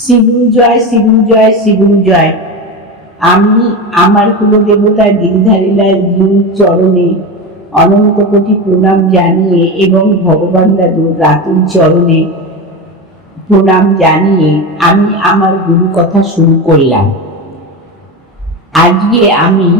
শিবু জয়, শিবু জয়, শিবু জয়। আমি আমার কুলদেবতা গিরিধারীলাল গুরুর চরণে অনন্ত কোটি প্রণাম জানিয়ে এবং ভগবান দাদুর রাতুল চরণে প্রণাম জানিয়ে আমি আমার গুরু কথা শুরু করলাম। আজকে আমি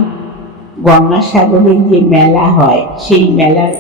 গঙ্গাসাগরের যে মেলা হয় সেই মেলার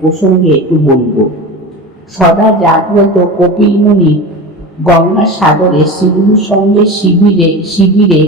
প্রসঙ্গে একটু বলবো। সদা জাগ্রত কপিল মুনি গঙ্গাসাগরে শিবুর সঙ্গে শিবিরে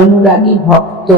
অনুরাগী ভক্ত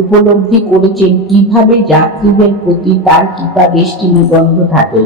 উপলব্ধি করেছেন কিভাবে যাত্রীদের প্রতি তার কৃপা দৃষ্টি নিবন্ধ থাকে।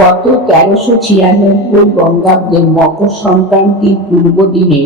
গত 1396 বঙ্গাব্দে মকর সংক্রান্তির পূর্বদিনে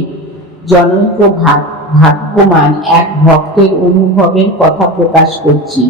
জনৈক ভাগ্যবান এক ভক্তের অনুভবের কথা প্রকাশ করছি।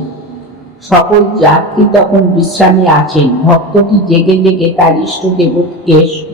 সকল যাত্রী তখন বিশ্রামে আছেন। ভক্তটি জেগে জেগে তার ইষ্ট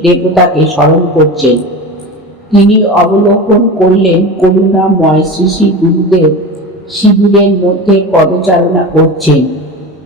দেবতাকে স্মরণ করছেন। তিনি অবলোকন করলেন করুণাময় শ্রী শ্রী গুরুদেব শিবিরের মধ্যে পদচারণা করছেন।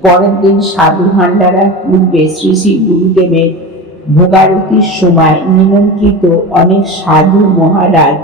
পরের দিন সাধু ভান্ডারার পূর্বে শ্রী শ্রী গুরুদেবের ভোগারতির সময় নিমন্ত্রিত অনেক সাধু মহারাজ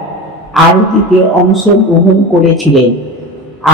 আরতিতে অংশগ্রহণ করেছিলেন।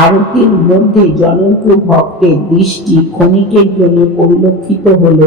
আরতির মধ্যে জনৈক ভক্তের দৃষ্টি ক্ষণিকের জন্য পরিলক্ষিত হল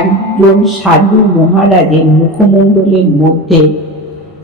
একজন সাধু মহারাজের মুখমণ্ডলের মধ্যে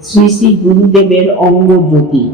শ্রী শ্রী গুরুদেবের অঙ্গজ্যোতি।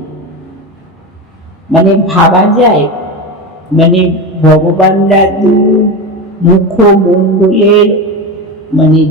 ভাবা যায়, ভগবান দাদুর মুখমণ্ডলের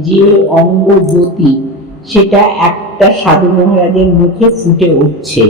যে অঙ্গজ্যোতি সেটা একটা সাধু মহারাজের মুখে ফুটে উঠছে।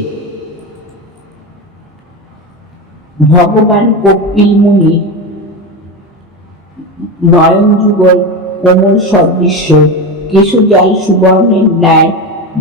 ভগবান কপিল মুনি নয়ন যুগল কোমল সদৃশ্য, কেশজাল সুবর্ণের ন্যায়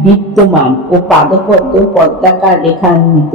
দীপ্তমান ও পাদপদ্ম পদ্মাকার রেখান্বিত।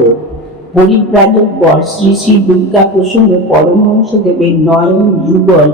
পরিব্রাজক বর শ্রী শ্রী দুর্গা প্রসন্ন পরমহংসদেবের নয়ন যুগল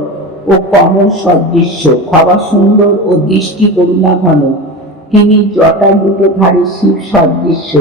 ও কমল সদৃশ্য, ক্ষমা সুন্দর ও দৃষ্টি করুণা ঘন। তিনি জটাজুটধারী শিব সদৃশ্য,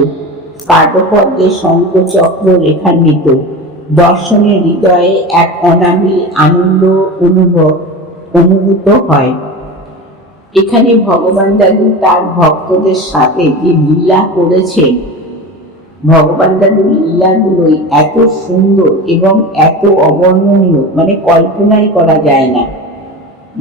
পাদপদ্মে শঙ্খচক্র রেখান্বিত। দর্শনে হৃদয়ে এক অনাবিল আনন্দ অনুভূত হয়। এখানে ভগবান দাদু তার ভক্তদের সাথে যে লীলা করেছেন, ভগবান দাদুর লীলাগুলোই এত সুন্দর এবং এত অবর্ণনীয়, কল্পনাই করা যায় না।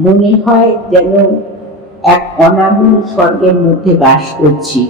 মনে হয় যেন এক অনাবিল স্বর্গের মধ্যে বাস করছি।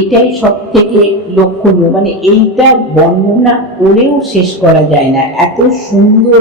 এটাই সব থেকে লক্ষণীয়, এইটা বর্ণনা করেও শেষ করা যায় না, এত সুন্দর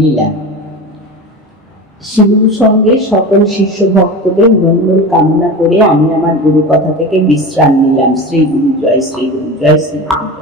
লীলা। শিবুর সঙ্গে সকল শিষ্য ভক্তদের মঙ্গল কামনা করে আমি আমার গুরু কথা থেকে বিশ্রাম নিলাম। শ্রী গুরু জয়, শ্রী গুরু জয়, শ্রী গুরু জয়।